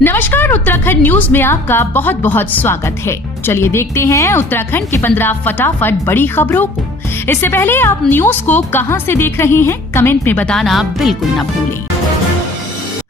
नमस्कार, उत्तराखंड न्यूज में आपका बहुत बहुत स्वागत है। चलिए देखते हैं उत्तराखंड की 15 फटाफट बड़ी खबरों को। इससे पहले आप न्यूज को कहां से देख रहे हैं, कमेंट में बताना बिल्कुल न भूलें।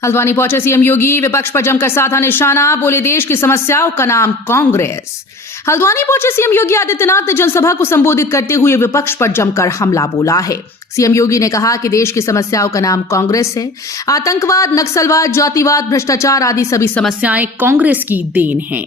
हल्द्वानी पहुंचे सीएम योगी, विपक्ष पर जमकर साधा निशाना, बोले देश की समस्याओं का नाम कांग्रेस। हल्द्वानी पहुंचे सीएम योगी आदित्यनाथ ने जनसभा को संबोधित करते हुए विपक्ष पर जमकर हमला बोला है। सीएम योगी ने कहा कि देश की समस्याओं का नाम कांग्रेस है। आतंकवाद, नक्सलवाद, जातिवाद, भ्रष्टाचार आदि सभी समस्याएं कांग्रेस की देन हैं।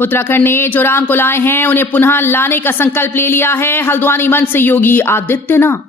उत्तराखंड ने जो राम को लाए हैं उन्हें पुनः लाने का संकल्प ले लिया है, हल्द्वानी मंच से योगी आदित्यनाथ।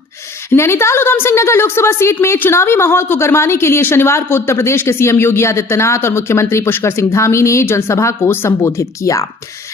नैनीताल उधम सिंह नगर लोकसभा सीट में चुनावी माहौल को गरमाने के लिए शनिवार को उत्तर प्रदेश के सीएम योगी आदित्यनाथ और मुख्यमंत्री पुष्कर सिंह धामी ने जनसभा को संबोधित किया।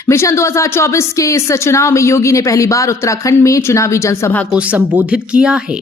मिशन 2024 के इस चुनाव में योगी ने पहली बार उत्तराखंड में चुनावी जनसभा को संबोधित किया है।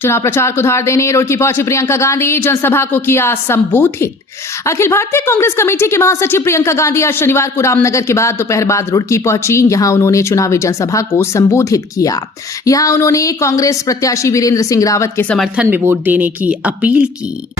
चुनाव प्रचार को धार देने रुड़की पहुंची प्रियंका गांधी, जनसभा को किया संबोधित। अखिल भारतीय कांग्रेस कमेटी की महासचिव प्रियंका गांधी आज शनिवार को रामनगर के बाद दोपहर बाद रुड़की पहुंची। यहां उन्होंने चुनावी जनसभा को संबोधित किया। यहां उन्होंने कांग्रेस प्रत्याशी वीरेंद्र सिंह रावत के समर्थन में वोट देने की अपील की।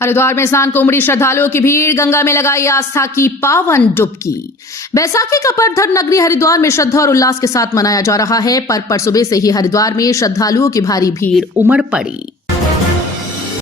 हरिद्वार में स्नान को उमड़ी श्रद्धालुओं की भीड़, गंगा में लगाई आस्था की पावन डुबकी। बैसाखी का पर्व धर्म नगरी हरिद्वार में श्रद्धा और उल्लास के साथ मनाया जा रहा है। पर सुबह से ही हरिद्वार में श्रद्धालुओं की भारी भीड़ उमड़ पड़ी।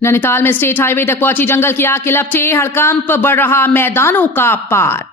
नैनीताल में स्टेट हाईवे तक पहुंची जंगल की आग के लपटे, हड़कंप बढ़ रहा मैदानों का पार।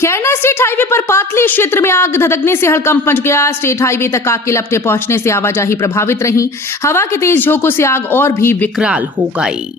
खैरना स्टेट हाईवे पर पातली क्षेत्र में आग धधकने से हड़कंप मच गया। स्टेट हाईवे तक आग के लपटे पहुंचने से आवाजाही प्रभावित रही। हवा के तेज झोंकों से आग और भी विकराल हो गई।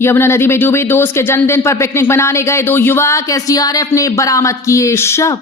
यमुना नदी में डूबे दोस्त के जन्मदिन पर पिकनिक मनाने गए 2 युवक, एसडीआरएफ ने बरामद किए शव।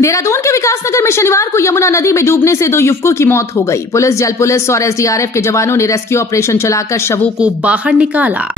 देहरादून के विकासनगर में शनिवार को यमुना नदी में डूबने से 2 युवकों की मौत हो गई। पुलिस, जल पुलिस और एसडीआरएफ के जवानों ने रेस्क्यू ऑपरेशन चलाकर शवों को बाहर निकाला।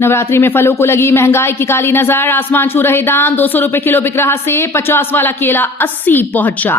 नवरात्रि में फलों को लगी महंगाई की काली नजर, आसमान छू रहे दाम। 200 रुपए किलो बिक रहा सेब, 50 वाला केला 80 पहुंचा।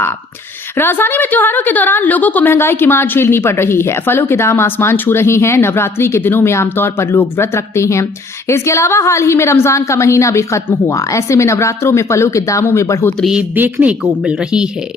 राजधानी में त्योहारों के दौरान लोगों को महंगाई की मार झेलनी पड़ रही है। फलों के दाम आसमान छू रहे हैं। नवरात्रि के दिनों में आमतौर पर लोग व्रत रखते हैं। इसके अलावा हाल ही में रमजान का महीना भी खत्म हुआ। ऐसे में नवरात्रों में फलों के दामों में बढ़ोतरी देखने को मिल रही है।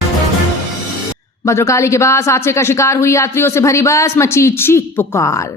भद्रकाली के बाद हादसे का शिकार हुई यात्रियों से भरी बस, मची चीख पुकार।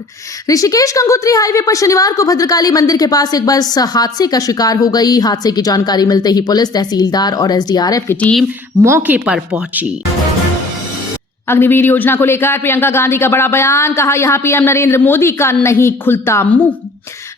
ऋषिकेश गंगोत्री हाईवे पर शनिवार को भद्रकाली मंदिर के पास एक बस हादसे का शिकार हो गई। हादसे की जानकारी मिलते ही पुलिस, तहसीलदार और एसडीआरएफ की टीम मौके पर पहुंची। अग्निवीर योजना को लेकर प्रियंका गांधी का बड़ा बयान, कहा यहां पीएम नरेंद्र मोदी का नहीं खुलता मुंह।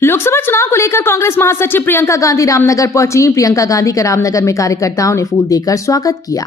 लोकसभा चुनाव को लेकर कांग्रेस महासचिव प्रियंका गांधी रामनगर पहुंची। प्रियंका गांधी का रामनगर में कार्यकर्ताओं ने फूल देकर स्वागत किया।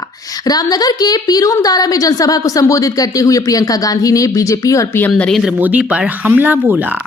रामनगर के पीरूमदारा में जनसभा को संबोधित करते हुए प्रियंका गांधी ने बीजेपी और पीएम नरेंद्र मोदी पर हमला बोला।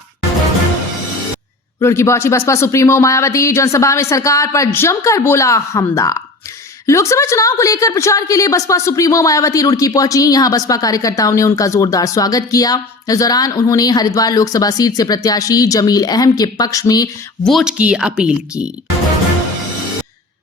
रुड़की पहुंची बसपा सुप्रीमो मायावती, जनसभा में सरकार पर जमकर बोला हमला। लोकसभा चुनाव को लेकर प्रचार के लिए बसपा सुप्रीमो मायावती रुड़की पहुंची। यहां बसपा कार्यकर्ताओं ने उनका जोरदार स्वागत किया। इस दौरान उन्होंने हरिद्वार लोकसभा सीट से प्रत्याशी जमील अहम के पक्ष में वोट की अपील की।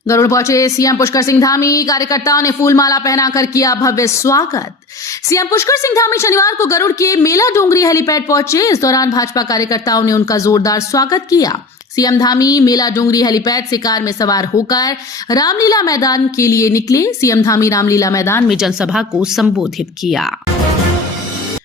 गरुड़ पहुंचे सीएम पुष्कर सिंह धामी, कार्यकर्ताओं ने फूलमाला पहनाकर किया भव्य स्वागत। सीएम पुष्कर सिंह धामी शनिवार को गरुड़ के मेला डोंगरी हेलीपैड पहुंचे। इस दौरान भाजपा कार्यकर्ताओं ने उनका जोरदार स्वागत किया। सीएम धामी मेला डोंगरी हेलीपैड से कार में सवार होकर रामलीला मैदान के लिए निकले। सीएम धामी रामलीला मैदान में जनसभा को संबोधित किया।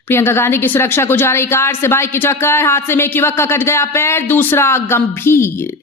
प्रियंका गांधी की सुरक्षा को जा रही कार से बाइक की टक्कर, हादसे में एक युवक का कट गया पैर, दूसरा गंभीर।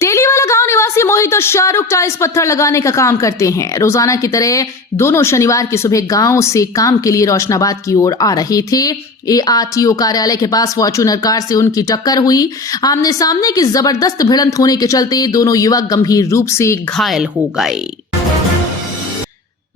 तेलीवाला गांव निवासी मोहित और शाहरुख टाइल्स पत्थर लगाने का काम करते हैं। रोजाना की तरह दोनों शनिवार की सुबह गांव से काम के लिए रोशनाबाद की ओर आ रहे थे। एआरटीओ कार्यालय के पास फॉर्च्यूनर कार से उनकी टक्कर हुई। आमने सामने की जबरदस्त भिड़ंत होने के चलते दोनों युवक गंभीर रूप से घायल हो गए।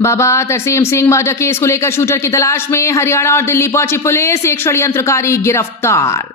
बाबा तरसेम सिंह मर्डर केस को लेकर शूटर की तलाश में हरियाणा और दिल्ली पहुंची पुलिस, एक षड्यंत्रकारी गिरफ्तार।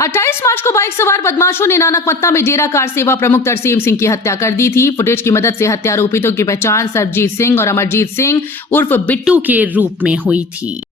28 मार्च को बाइक सवार बदमाशों ने नानकमत्ता में डेरा कार सेवा प्रमुख तरसेम सिंह की हत्या कर दी थी। फुटेज की मदद से हत्यारोपितों की पहचान सरबजीत सिंह और अमरजीत सिंह उर्फ बिट्टू के रूप में हुई थी।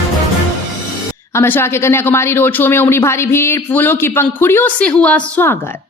अमित शाह के कन्याकुमारी रोड शो में उमड़ी भारी भीड़, फूलों की पंखुड़ियों से हुआ स्वागत।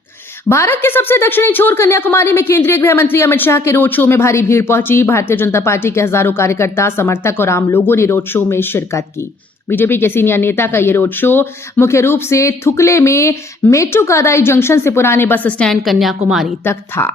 भारत के सबसे दक्षिणी छोर कन्याकुमारी में केंद्रीय गृह मंत्री अमित शाह के रोड शो में भारी भीड़ पहुंची। भारतीय जनता पार्टी के हजारों कार्यकर्ता, समर्थक और आम लोगों ने रोड शो में शिरकत की। बीजेपी के सीनियर नेता का ये रोड शो मुख्य रूप से थुकले में मेट्रो कादाई जंक्शन से पुराने बस स्टैंड कन्याकुमारी तक था।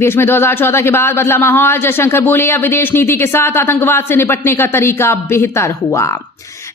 देश में 2014 के बाद बदला माहौल। जयशंकर बोले, अब विदेश नीति के साथ आतंकवाद से निपटने का तरीका बेहतर हुआ।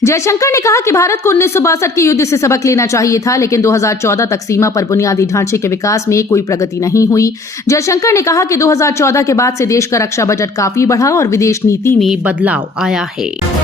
जयशंकर ने कहा कि भारत को 1962 के युद्ध से सबक लेना चाहिए था, लेकिन 2014 तक सीमा पर बुनियादी ढांचे के विकास में कोई प्रगति नहीं हुई। जयशंकर ने कहा कि 2014 के बाद से देश का रक्षा बजट काफी बढ़ा और विदेश नीति में बदलाव आया है।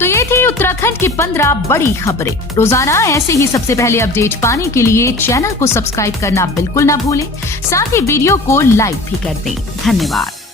तो ये थी उत्तराखंड की 15 बड़ी खबरें। रोजाना ऐसे ही सबसे पहले अपडेट पाने के लिए चैनल को सब्सक्राइब करना बिल्कुल ना भूलें। साथ ही वीडियो को लाइक भी कर दें। धन्यवाद।